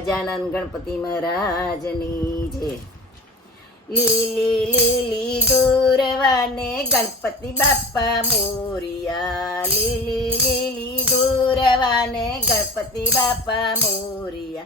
ગજાનન ગણપતિ મહારાજની જય. લીલી લીલી દૂરવાને ગણપતિ બાપા મોરિયા. લીલી લીલી દૂરવાને ગણપતિ બાપા મોરિયા.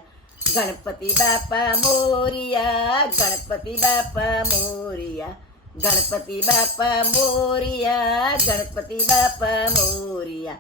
ગણપતિ બાપા મોરિયા. ગણપતિ બાપા મોરિયા. ગણપતિ બાપા મોરિયા. ગણપતિ બાપા મોરિયા.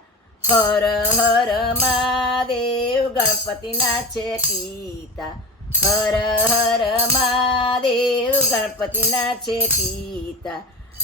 હર હર મહાદેવ ગણપતિ નાચે પિતા. હર હર મહાદેવ ગણપતિ નાચે પિતા.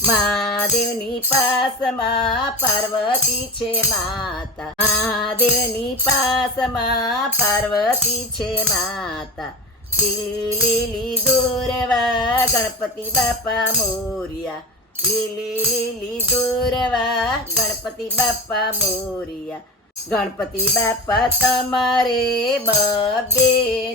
મહાદેવની પાસમાં પાર્વતી છે માતા. મહાદેવની પાસમાં પાર્વતી છે માતા. લીલી લીલી દૂરવા ગણપતિ બાપા મોરિયા. લીલી લીલી દૂરવા ગણપતિ બાપા મોરિયા. ગણપતિ બાપા તમારે બબે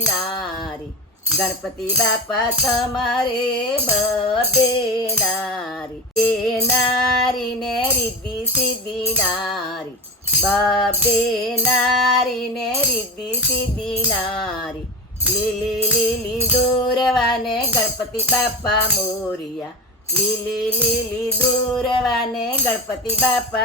નારી. ગણપતિ બાપા તમારે બબે નારી. એ નારી ને રીતિ સીધી નારી. બબે નારી ને રીતિ સીધી નારી. લીલી લીલી દૂરવાને ગણપતિ બાપા મોરિયા. લીલી લીલી દૂરવાને ગણપતિ બાપા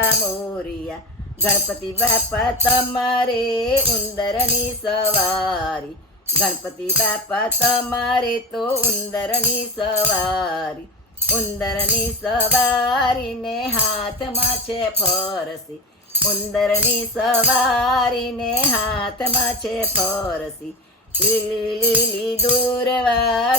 મોરિયા. ગણપતિ બાપા તમારે ઉંદરની સવારી. ગણપતિ બાપા તમારે તો ઉંદરની સવારી. ઉંદરની સવારીને હાથમાં છે ફરસી. ઉંદરની સવારીને હાથમાં છે ફરસી. લીલી લીલી દૂરવા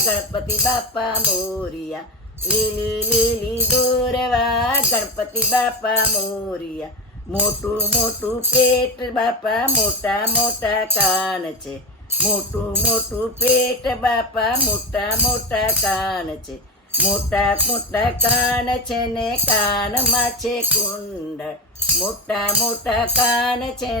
ગણપતિ બાપા મોરિયા. લીલી લીલી દૂરવા ગણપતિ બાપા મોરિયા. મોટું મોટું પેટ બાપા મોટા મોટા કાન છે. મોટું મોટું પેટ બાપા મોટા મોટા કાન છે. મોટા મોટા કાન છે ને કાનમાં છે કુંડળ. મોટા મોટા કાન છે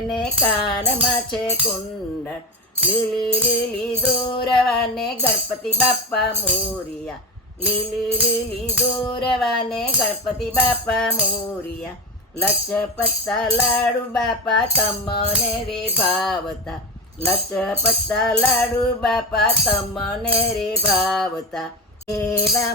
ને કાનમાં છે કુંડળ. લીલી લીલી દૂરવાને ગણપતિ બાપા મોરિયા. લીલી લીલી દૂરવાને ગણપતિ બાપા મોરિયા. લચપતા લાડુ બાપા તમને રે ભાવતા. લચપતા લાડુ બાપા તમને રે ભાવતા. એવા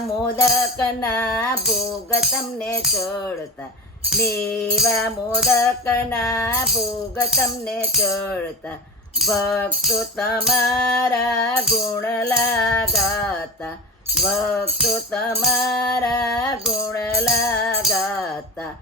મોદકના ભોગ તમને ચડતા. મેવા મોદકના ભોગ તમને ચડતા. ભક્તો તમારા ગુણ લાગાતા. ભક્તો તમારા ગુણ લાગાતા.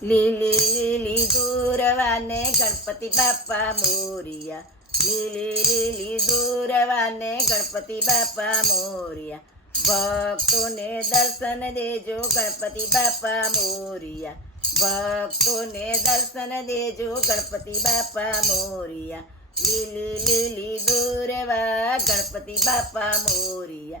લીલી લીલી દૂરવાને ગણપતિ બાપા મોરિયા. લીલી લીલી દૂરવાને ગણપતિ બાપા મોરિયા. ભક્તોને દર્શન દેજો ગણપતિ બાપા મોરિયા. ભક્તોને દર્શન દેજો ગણપતિ બાપા મોરિયા. લીલી લીલી દૂરવા ગણપતિ બાપા મોરિયા.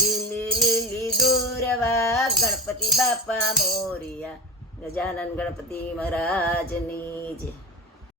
લીલી લીલી દૂરવા ગણપતિ બાપા મોરિયા. ગજાનન ગણપતિ મહારાજની જય.